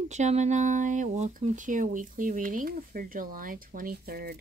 Hi Gemini, welcome to your weekly reading for July 23rd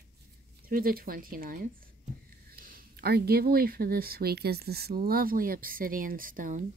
through the 29th. Our giveaway for this week is this lovely obsidian stone.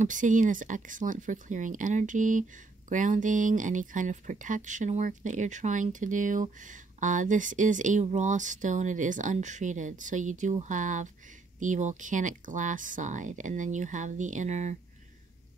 Obsidian is excellent for clearing energy, grounding, any kind of protection work that you're trying to do. This is a raw stone, it is untreated, so you do have the volcanic glass side, and then you have the inner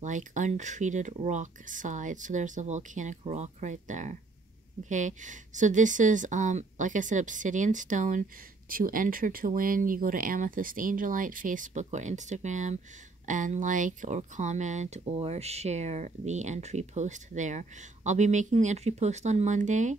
like untreated rock side. So there's the volcanic rock right there. Okay, so this is like I said, obsidian stone. To enter to win, you go to AnethystAngelLight Facebook or Instagram and like or comment or share the entry post there. I'll be making the entry post on Monday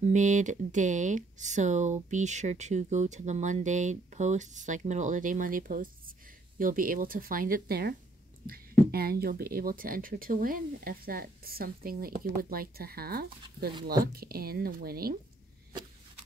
midday, so be sure to go to the Monday posts, like middle of the day Monday posts. You'll be able to find it there, and you'll be able to enter to win if that's something that you would like to have. Good luck in winning.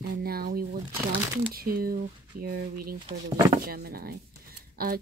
And now we will jump into your reading for the week, Gemini.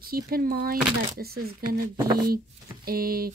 Keep in mind that this is going to be a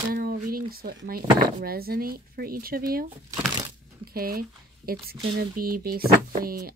general reading, so it might not resonate for each of you. Okay? It's going to be basically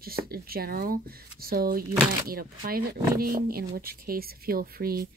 just general, so you might need a private reading, in which case feel free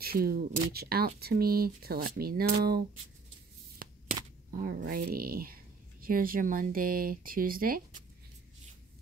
to reach out to me to let me know. Alrighty, here's your Monday, Tuesday,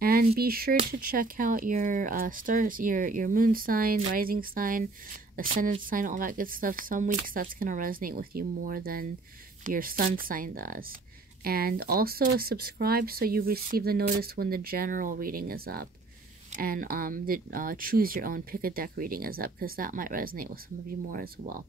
and be sure to check out your stars, your moon sign, rising sign, ascendant sign, all that good stuff. Some weeks that's going to resonate with you more than your sun sign does. And also subscribe so you receive the notice when the general reading is up. And the choose your own, pick a deck reading is up, because that might resonate with some of you more as well.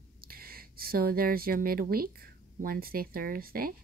So there's your midweek, Wednesday, Thursday.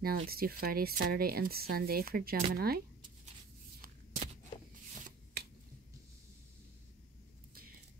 Now let's do Friday, Saturday, and Sunday for Gemini.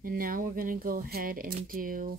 And now we're going to go ahead and do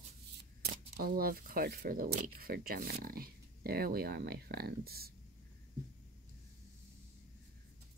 a love card for the week for Gemini. There we are, my friends.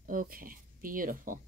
Okay, beautiful.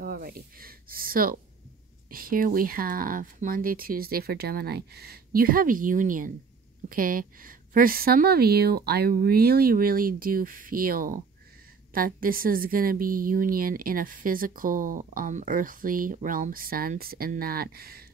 Alrighty, so here we have Monday, Tuesday for Gemini. You have union, okay? For some of you, I really do feel that this is going to be union in a physical, earthly realm sense, in that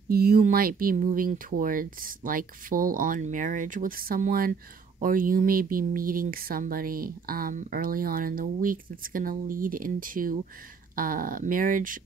you might be moving towards like full-on marriage with someone, or you may be meeting somebody early on in the week that's going to lead into marriage,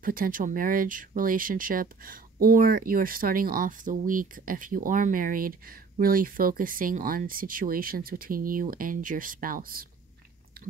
potential marriage relationship, or you're starting off the week, if you are married, really focusing on situations between you and your spouse.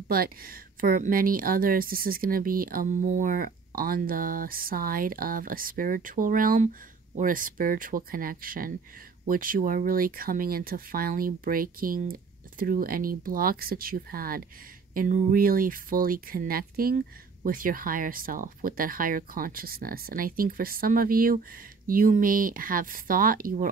But for many others, this is going to be a more on the side of a spiritual realm or a spiritual connection, which you are really coming into finally breaking through any blocks that you've had and really fully connecting with your higher self, with that higher consciousness. And I think for some of you, you may have thought you were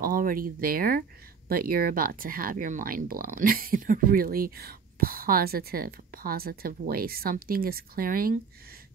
already there, but you're about to have your mind blown in a really positive way. Something is clearing,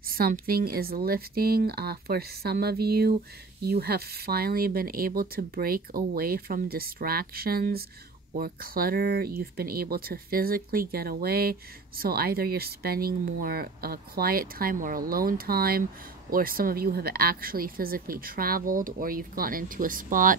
something is lifting. For some of you, you have finally been able to break away from distractions or clutter. You've been able to physically get away. So either you're spending more quiet time or alone time, or some of you have actually physically traveled, or you've gotten into a spot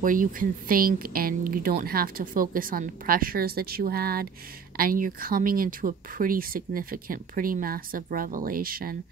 where you can think and you don't have to focus on the pressures that you had, and you're coming into a pretty significant, pretty massive revelation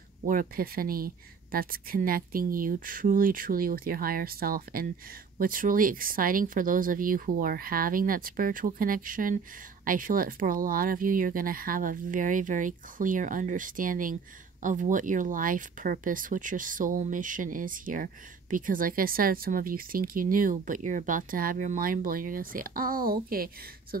or epiphany that's connecting you truly with your higher self. And what's really exciting for those of you who are having that spiritual connection, I feel that for a lot of you, you're going to have a very clear understanding of what your life purpose, what your soul mission is here. Because like I said, some of you think you knew, but you're about to have your mind blown. You're going to say, oh, okay, so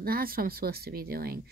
that's what I'm supposed to be doing.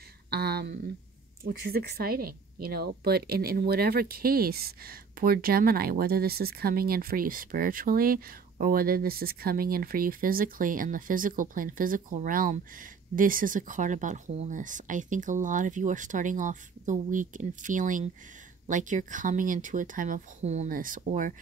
Which is exciting, you know. But in whatever case, for Gemini, whether this is coming in for you spiritually, or whether this is coming in for you physically in the physical plane, physical realm, this is a card about wholeness. I think a lot of you are starting off the week and feeling like you're coming into a time of wholeness, or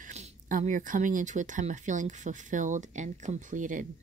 you're coming into a time of feeling fulfilled and completed.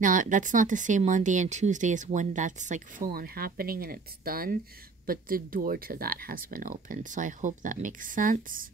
Now, that's not to say Monday and Tuesday is when that's like full on happening and it's done, but the door to that has been opened. So I hope that makes sense.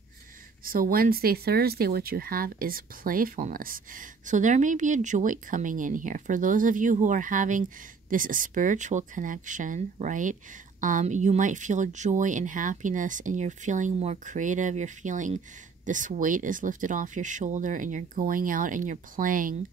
So Wednesday, Thursday, what you have is playfulness. So there may be a joy coming in here. For those of you who are having this spiritual connection, right? You might feel joy and happiness, and you're feeling more creative. You're feeling this weight is lifted off your shoulder, and you're going out and you're playing.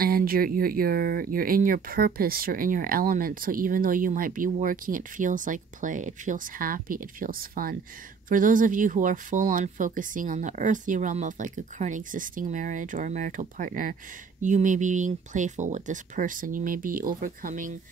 And you're in your purpose, you're in your element. So even though you might be working, it feels like play. It feels happy. It feels fun. For those of you who are full on focusing on the earthly realm of like a current existing marriage or a marital partner, you may be being playful with this person. You may be overcoming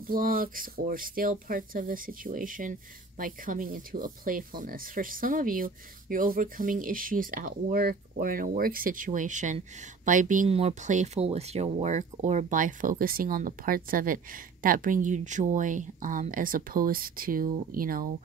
blocks or stale parts of the situation by coming into a playfulness. For some of you, you're overcoming issues at work or in a work situation by being more playful with your work, or by focusing on the parts of it that bring you joy, as opposed to, you know,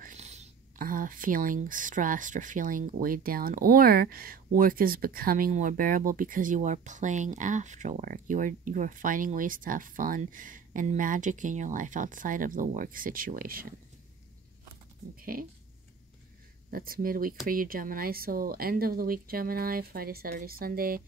feeling stressed or feeling weighed down. Or work is becoming more bearable because you are playing after work. You are finding ways to have fun and magic in your life outside of the work situation. Okay, that's midweek for you, Gemini. So end of the week, Gemini, Friday, Saturday, Sunday,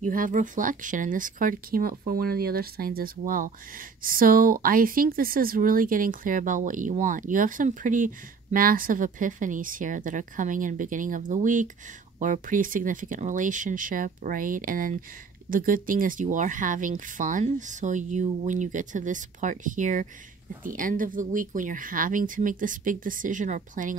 you have reflection, and this card came up for one of the other signs as well. So I think this is really getting clear about what you want. You have some pretty massive epiphanies here that are coming in beginning of the week, or a pretty significant relationship, right? And then the good thing is you are having fun. So when you get to this part here at the end of the week, when you're having to make this big decision or planning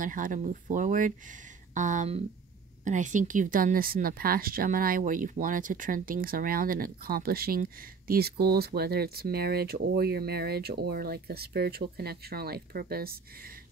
on how to move forward, and I think you've done this in the past, Gemini, where you've wanted to turn things around and accomplishing these goals, whether it's marriage or your marriage, or like a spiritual connection or life purpose.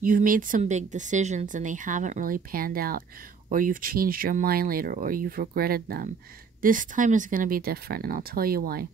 You've made some big decisions and they haven't really panned out, or you've changed your mind later, or you've regretted them. This time is going to be different, and I'll tell you why.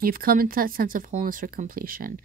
You've come into that sense of wholeness or completion.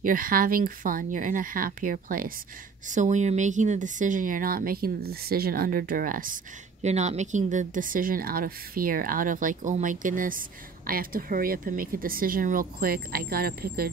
You're having fun. You're in a happier place. So when you're making the decision, you're not making the decision under duress. You're not making the decision out of fear, out of like, oh my goodness, I have to hurry up and make a decision real quick. I gotta pick a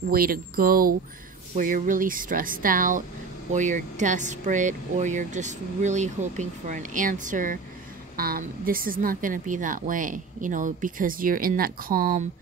way to go, where you're really stressed out, or you're desperate, or you're just really hoping for an answer. This is not going to be that way, you know, because you're in that calm,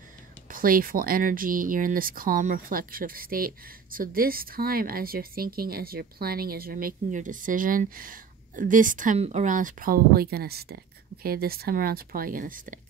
playful energy. You're in this calm, reflective state. So this time, as you're thinking, as you're planning, as you're making your decision, this time around is probably going to stick. Okay, this time around is probably going to stick.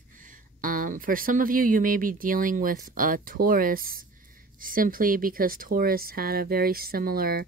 For some of you, you may be dealing with Taurus, simply because Taurus had a very similar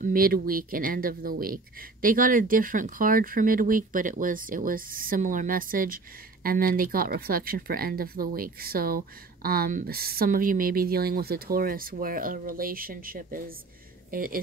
midweek and end of the week. They got a different card for midweek, but it was similar message, and then they got reflection for end of the week. So some of you may be dealing with a Taurus where a relationship is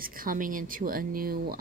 coming into a new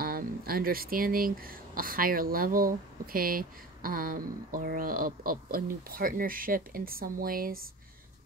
understanding, a higher level, okay, or a new partnership in some ways.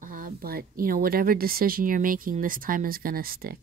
But you know, whatever decision you're making this time is gonna stick.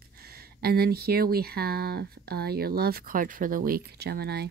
And then here we have your love card for the week, Gemini.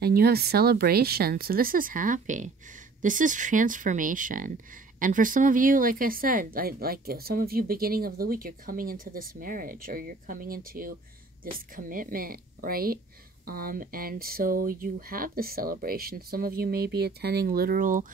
And you have celebration. So this is happy. This is transformation. And for some of you, like I said, like some of you beginning of the week, you're coming into this marriage, or you're coming into this commitment, right? And so you have the celebration. Some of you may be attending literal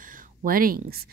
weddings.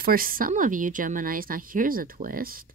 For some of you, Geminis, now here's a twist.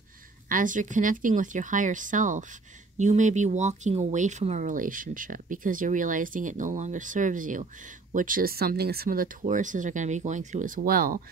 As you're connecting with your higher self, you may be walking away from a relationship because you're realizing it no longer serves you, which is something that some of the Tauruses are going to be going through as well.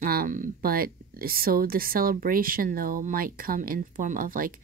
But so the celebration, though, might come in form of like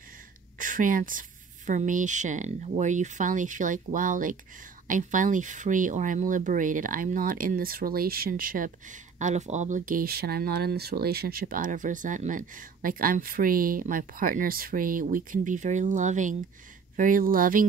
transformation, where you finally feel like, wow, like I'm finally free, or I'm liberated. I'm not in this relationship out of obligation. I'm not in this relationship out of resentment. Like, I'm free. My partner's free. We can be very loving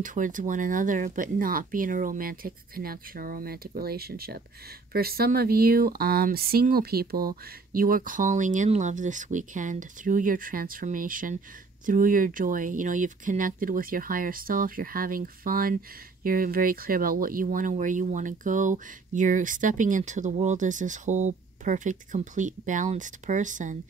towards one another, but not be in a romantic connection or romantic relationship. For some of you, single people, you are calling in love this weekend through your transformation, through your joy. You know, you've connected with your higher self, you're having fun, you're very clear about what you want and where you want to go. You're stepping into the world as this whole perfect, complete, balanced person.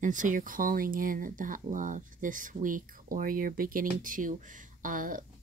And so you're calling in that love this week, or you're beginning to,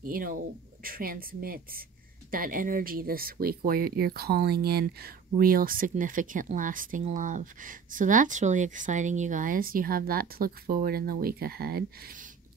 you know, transmit that energy this week, where you're calling in real, significant, lasting love. So that's really exciting, you guys. You have that to look forward in the week ahead.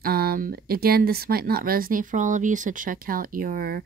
Again, this might not resonate for all of you, so check out your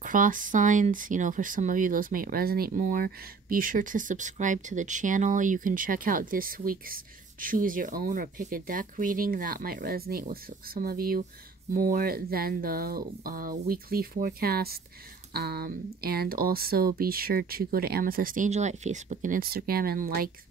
cross signs. You know, for some of you, those might resonate more. Be sure to subscribe to the channel. You can check out this week's Choose Your Own or Pick a Deck reading. That might resonate with some of you more than the weekly forecast. And also be sure to go to AnethystAngelLight Facebook and Instagram and like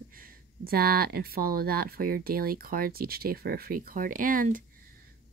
that and follow that for your daily cards each day for a free card, and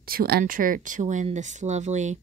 to enter to win this lovely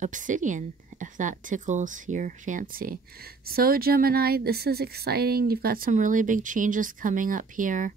obsidian if that tickles your fancy. So Gemini, this is exciting. You've got some really big changes coming up here,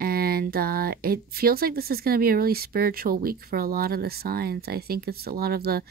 and it feels like this is going to be a really spiritual week for a lot of the signs. I think it's a lot of the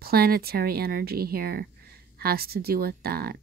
planetary energy here has to do with that.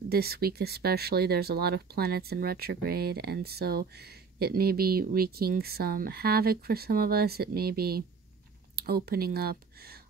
This week especially, there's a lot of planets in retrograde, and so it may be wreaking some havoc for some of us. It may be opening up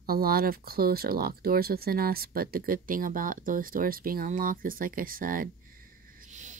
a lot of closed or locked doors within us, but the good thing about those doors being unlocked is, like I said,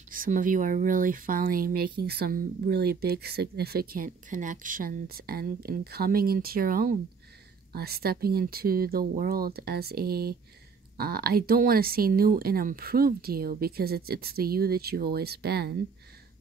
some of you are really finally making some really big, significant connections and coming into your own, stepping into the world as a, I don't want to say new and improved you, because it's the you that you've always been,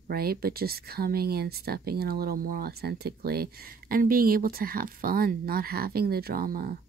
right? But just coming in, stepping in a little more authentically, and being able to have fun, not having the drama.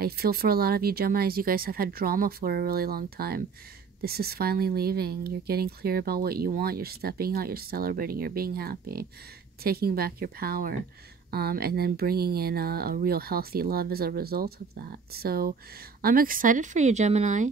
I feel for a lot of you Geminis, you guys have had drama for a really long time. This is finally leaving. You're getting clear about what you want. You're stepping out. You're celebrating. You're being happy. Taking back your power. And then bringing in a real healthy love as a result of that. So I'm excited for you, Gemini.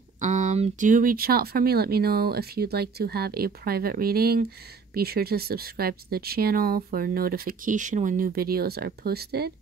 Do reach out for me. Let me know if you'd like to have a private reading. Be sure to subscribe to the channel for notification when new videos are posted.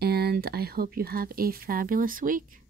And I hope you have a fabulous week.